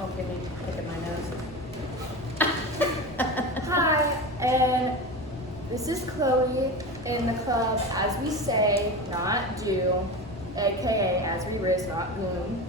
Okay, me picking my nose. Hi, and this is Chloe in the club As We Say, Not Do, aka As We Riz, Not Gloom.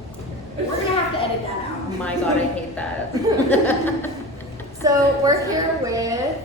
We're gonna have to edit that out. Oh my god, I hate that. So we're here with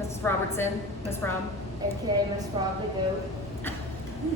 Mrs. Robertson, Miss Rob. aka Miss Rob the Goat.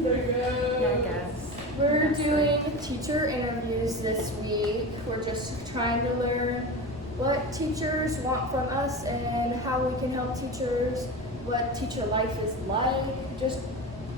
Yeah, I guess. We're doing teacher interviews this week. We're just trying to learn what teachers want from us and how we can help teachers, what teacher life is like, just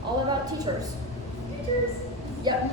all about teachers. Teachers? Yep.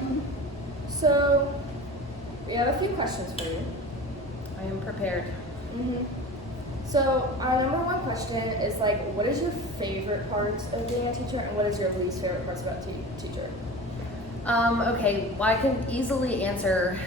So, we have a few questions for you. I am prepared. So, our number one question is like, what is your favorite parts of being a teacher and what is your least favorite parts about teacher? Okay, well, I can easily answer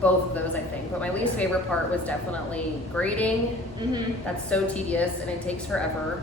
both of those, I think, but my least favorite part was definitely grading. That's so tedious and it takes forever.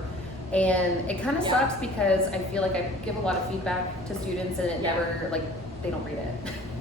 And it kind of sucks because I feel like I give a lot of feedback to students and it never, like, they don't read it.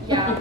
Yeah.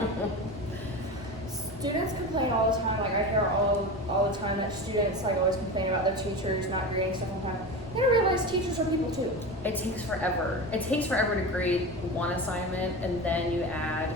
Students complain all the time. Like I hear all the time that students like always complain about their teachers not grading stuff on time. They don't realize teachers are people too. It takes forever. It takes forever to grade one assignment and then you add,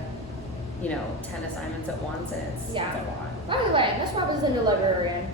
10 assignments at once and it's a lot. By the way, Miss Rob is a new librarian.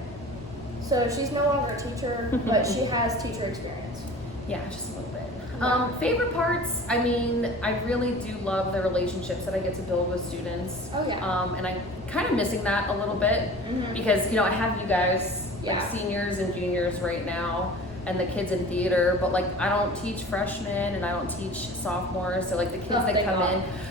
So she's no longer a teacher, but she has teacher experience. Yeah, just a little bit. Favorite parts, I mean, I really do love the relationships that I get to build with students. Oh yeah. And I'm kind of missing that a little bit because, I have you guys, like seniors and juniors right now and the kids in theater, but like I don't teach freshmen and I don't teach sophomores. So like the kids that come in,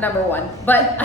number one. But,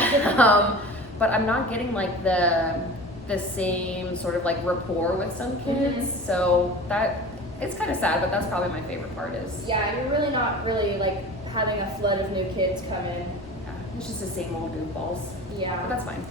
but I'm not getting like the same sort of like rapport with some kids. So that, it's kind of sad, but that's probably my favorite part is. Yeah, you're really not really like having a flood of new kids come in. Yeah, it's just the same old goofballs. Yeah. But that's fine.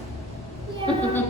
Yeah.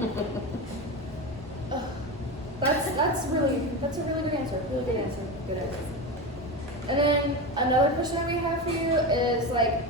That's a really good answer. Really good answer. Good answer. And then another question that we have for you is like,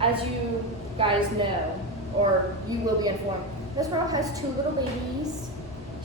as you guys know, or you will be informed, Miss Rob has 2 little babies.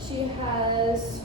She has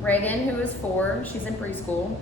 Reagan, who is 4, she's in preschool.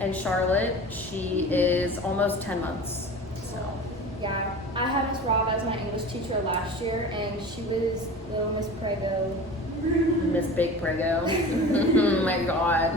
And Charlotte, she is almost 10 months. So. Yeah, I had Miss Rob as my English teacher last year, and she was little Miss Prego. Miss Big Prego. Oh my God.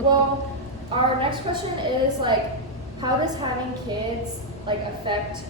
Well, our next question is like, how does having kids like affect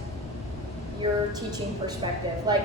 your teaching perspective? Like,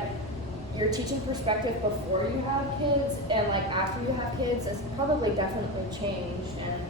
your teaching perspective before you have kids and like after you have kids has probably definitely changed. And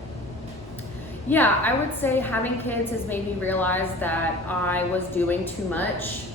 yeah, I would say having kids has made me realize that I was doing too much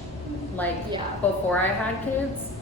before I had kids,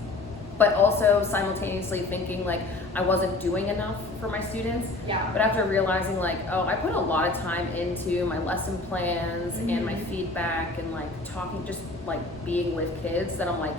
but also simultaneously thinking like I wasn't doing enough for my students. Yeah. But after realizing like, oh, I put a lot of time into my lesson plans and my feedback and like talking, just like being with kids, that I'm like,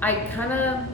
I kind of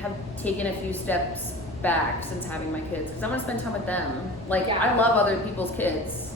have taken a few steps back since having my kids because I want to spend time with them. Like, I love other people's kids,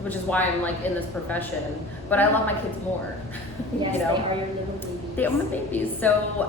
which is why I'm like in this profession, but I love my kids more. Yes, they are your little babies. They are my babies. So,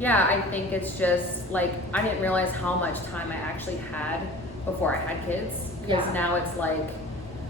I think it's just like, I didn't realize how much time I actually had before I had kids. Because now it's like,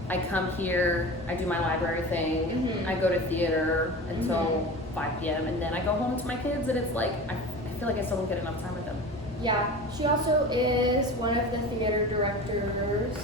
I come here, I do my library thing, I go to theater until 5 p.m. and then I go home to my kids and it's like, I feel like I still don't get enough time with them. Yeah. She also is one of the theater directors.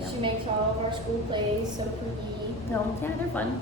Yeah. She makes all of our school plays so pretty. No, yeah, they're fun.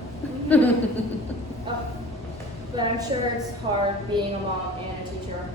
But I'm sure it's hard being a mom and a teacher.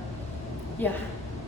Yeah.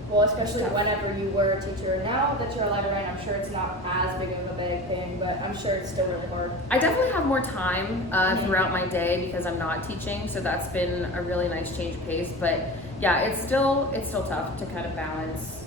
Well, especially whenever you were a teacher. Now that you're a librarian, I'm sure it's not as big of a big thing, but I'm sure it's still really hard. I definitely have more time throughout my day because I'm not teaching, so that's been a really nice change of pace. But yeah, it's still tough to kind of balance,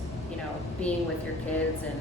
being with your kids and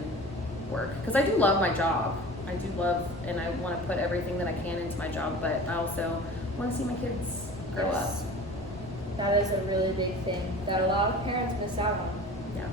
work. Because I do love my job. I do love, and I want to put everything that I can into my job, but I also want to see my kids grow up. That is a really big thing that a lot of parents miss out on. Yeah.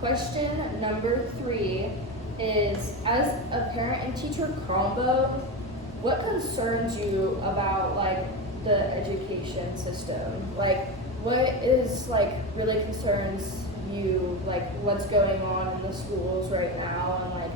Question number 3 is, as a parent and teacher combo, what concerns you about like the education system? system. Like, what is like really concerns you? Like, what's going on in the schools right now, and like,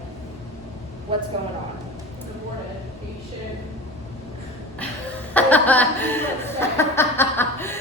what's going on? The board of education.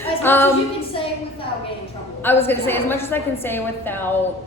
As much as you can say without getting in trouble. I was gonna say as much as I can say without.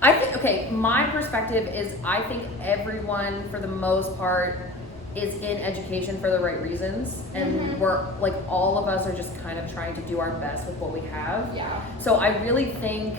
I think okay. My perspective is I think everyone, for the most part, is in education for the right reasons, and we're like all of us are just kind of trying to do our best with what we have. Yeah. So I really think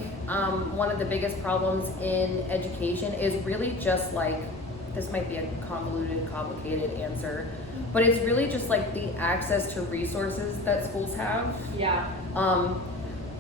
one of the biggest problems in education is really just like, this might be a convoluted, complicated answer, but it's really just like the access to resources that schools have. Yeah.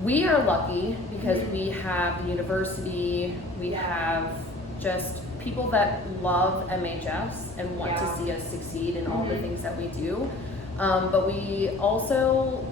We are lucky because we have the university, we have just people that love MHS and want to see us succeed in all the things that we do. But we also,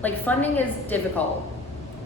like, funding is difficult.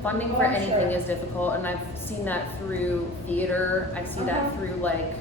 Funding for anything is difficult, and I've seen that through theater. I see that through like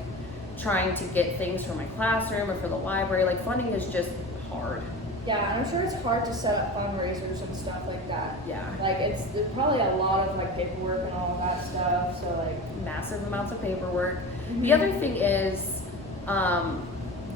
trying to get things for my classroom or for the library. Like, funding is just hard. Yeah, and I'm sure it's hard to set up fundraisers and stuff like that. Yeah. Like, it's probably a lot of like paperwork and all that stuff. So like, Massive amounts of paperwork. The other thing is,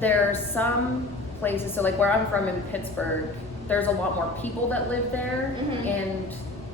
there are some places, so like where I'm from in Pittsburgh, there's a lot more people that live there, and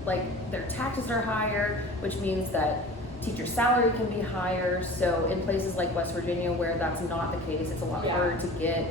like their taxes are higher, which means that teacher salary can be higher. So in places like West Virginia where that's not the case, it's a lot harder to get,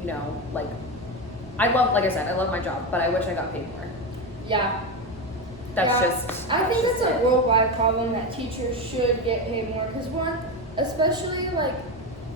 you know, like, like I said, I love my job, but I wish I got paid more. yeah. That's Yeah, just. I think that's a worldwide problem that teachers should get paid more, because one, especially like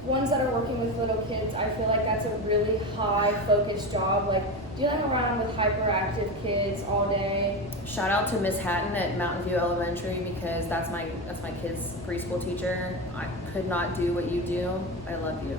ones that are working with little kids, I feel like that's a really high focused job, like dealing around with hyperactive kids all day. Shout out to Miss Hatton at Mountain View Elementary, because that's my kid's preschool teacher. I could not do what you do. I love you.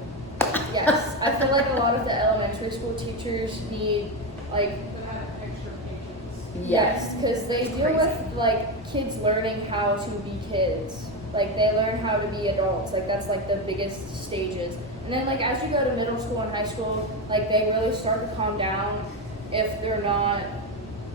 Yes, I feel like a lot of the elementary school teachers need like That have extra patience. yes, because they It's deal crazy. with like kids learning how to be kids. Like, they learn how to be adults. Like, that's like the biggest stages. And then like as you go to middle school and high school, like they really start to calm down if they're not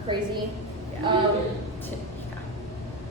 crazy. Yeah.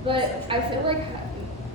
But I feel like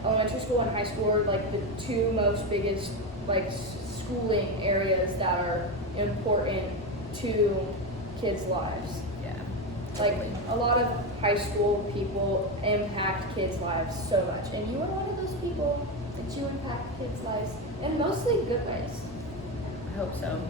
elementary school and high school are like the two most biggest like schooling areas that are important to kids' lives. Yeah. Like, a lot of high school people impact kids' lives so much, and you are one of those people that you impact kids' lives in mostly good ways. I hope so.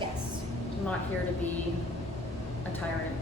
Yes. I'm not here to be a tyrant.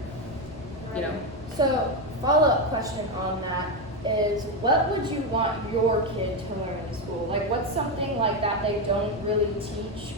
You know. So, follow-up question on that is, what would you want your kid to learn in school? Like, what's something like that they don't really teach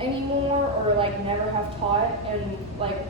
anymore, or like never have taught, and like,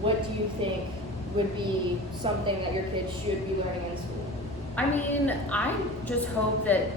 what do you think would be something that your kids should be learning in school? I mean, I just hope that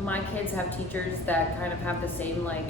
my kids have teachers that kind of have the same like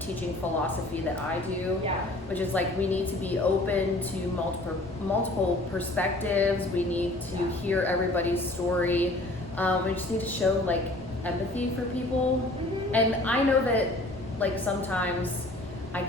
teaching philosophy that I do. Yeah. Which is like, we need to be open to multiple perspectives. We need to hear everybody's story. We just need to show like empathy for people. And I know that like sometimes I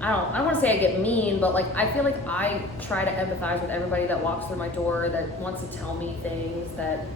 don't want to say I get mean, but like I feel like I try to empathize with everybody that walks through my door, that wants to tell me things, that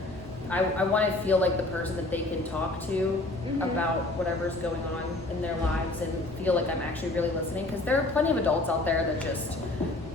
I want to feel like the person that they can talk to about whatever's going on in their lives, and feel like I'm actually really listening, because there are plenty of adults out there that just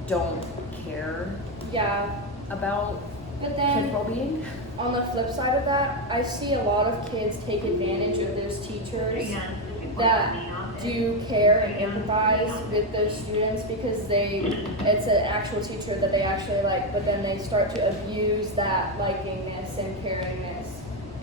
don't care Yeah. about But kids' then, well-being. on the flip side of that, I see a lot of kids take advantage of those teachers that do care and empathize with those students, because it's an actual teacher that they actually like, but then they start to abuse that likingness and caringness,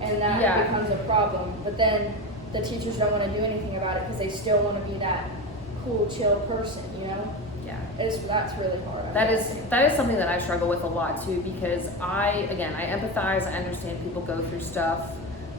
and that becomes a problem. But then the teachers don't want to do anything about it because they still want to be that cool, chill person, you know? Yeah. That's really hard. That is something that I struggle with a lot too, because I empathize, I understand people go through stuff,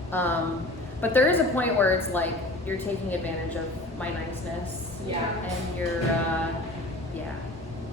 but there is a point where it's like you're taking advantage of my niceness. Yeah. And you're,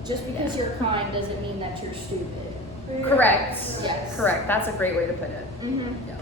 Just because you're kind doesn't mean that you're stupid. correct. Yes. Correct. That's a great way to put it. Mm-hmm. Yeah.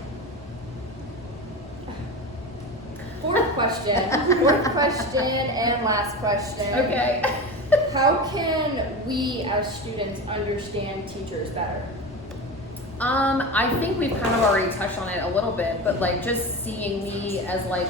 Fourth Fourth question and last question. Okay. How can we as students understand teachers better? I think we've kind of already touched on it a little bit, but like just seeing me as like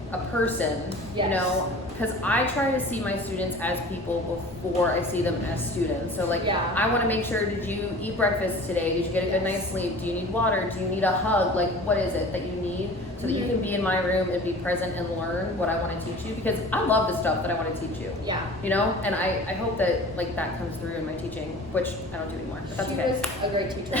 a person, you Yes. know, because I try to see my students as people before I see them as students. So like, Yeah. I want to make sure, did you eat breakfast today? Did you get a good night's sleep? Do you need water? Do you need a hug? Like, what is it that you need so that you can be in my room and be present and learn what I want to teach you? Because I love the stuff that I want to teach you. Yeah. You know, and I hope that like that comes through in my teaching, which I don't do anymore, but that's She okay. was a great teacher.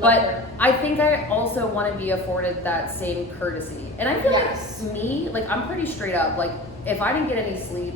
But I think I also want to be afforded that same courtesy. And I feel Yes. like me, like I'm pretty straight up. Like if I didn't get any sleep,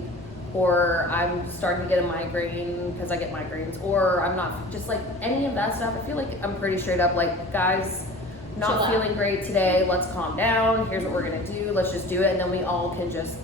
or I'm starting to get a migraine because I get migraines, or I'm not, just like any of that stuff, I feel like I'm pretty straight up. Like, guys, Chill not out. feeling great today. Let's calm down. Here's what we're gonna do. Let's just do it, and then we all can just,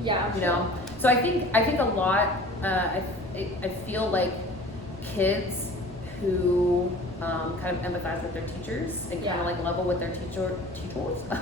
Yeah. you know. So I think a lot. I feel like kids who kind of empathize with their teachers and kind Yeah. of like level with their teachers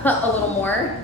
a little more.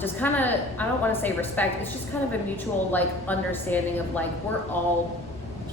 Just kind of, I don't want to say respect. It's just kind of a mutual like understanding of like we're all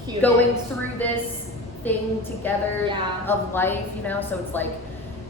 Humans. going through this thing together Yeah. of life, you know. So it's like,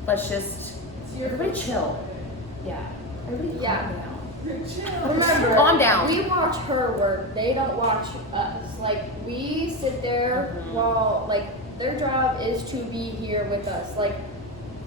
let's just everybody chill. Yeah. Everybody Yeah. calm down. Remember, Calm down. we watch her work. They don't watch us. Like, we sit there while, like, their job is to be here with us. Like,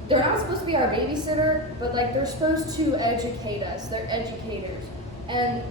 they're not supposed to be our babysitter, but, like, they're supposed to educate us. They're educators. And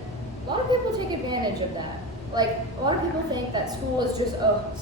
a lot of people take advantage of that. Like, a lot of people think that school is just,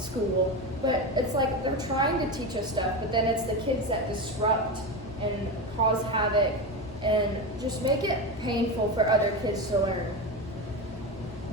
school. But it's like they're trying to teach us stuff, but then it's the kids that disrupt and cause havoc and just make it painful for other kids to learn.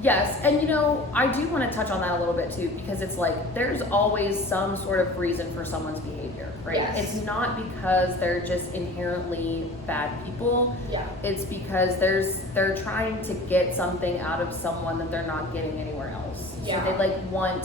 Yes, and you know, I do want to touch on that a little bit too, because it's like there's always some sort of reason for someone's behavior, right? Yes. It's not because they're just inherently bad people. Yeah. It's because they're trying to get something out of someone that they're not getting anywhere else. Yeah. So they like want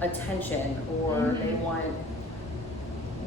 attention, or they want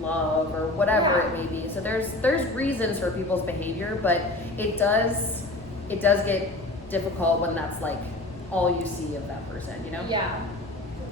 love, or whatever Yeah. it may be. So there's reasons for people's behavior, but it does get difficult when that's like all you see of that person, you know? Yeah.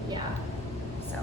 Yeah. So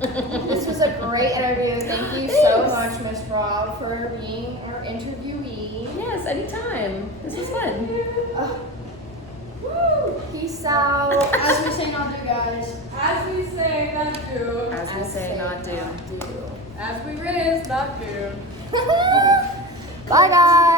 This was a great interview. Thank you so Thanks. much, Miss Rob, for being our interviewee. yes, anytime. This was fun. Woo! Peace out. As we say not do, guys. As we say, not do. As we say, not do. As we raise, not do. Bye, guys.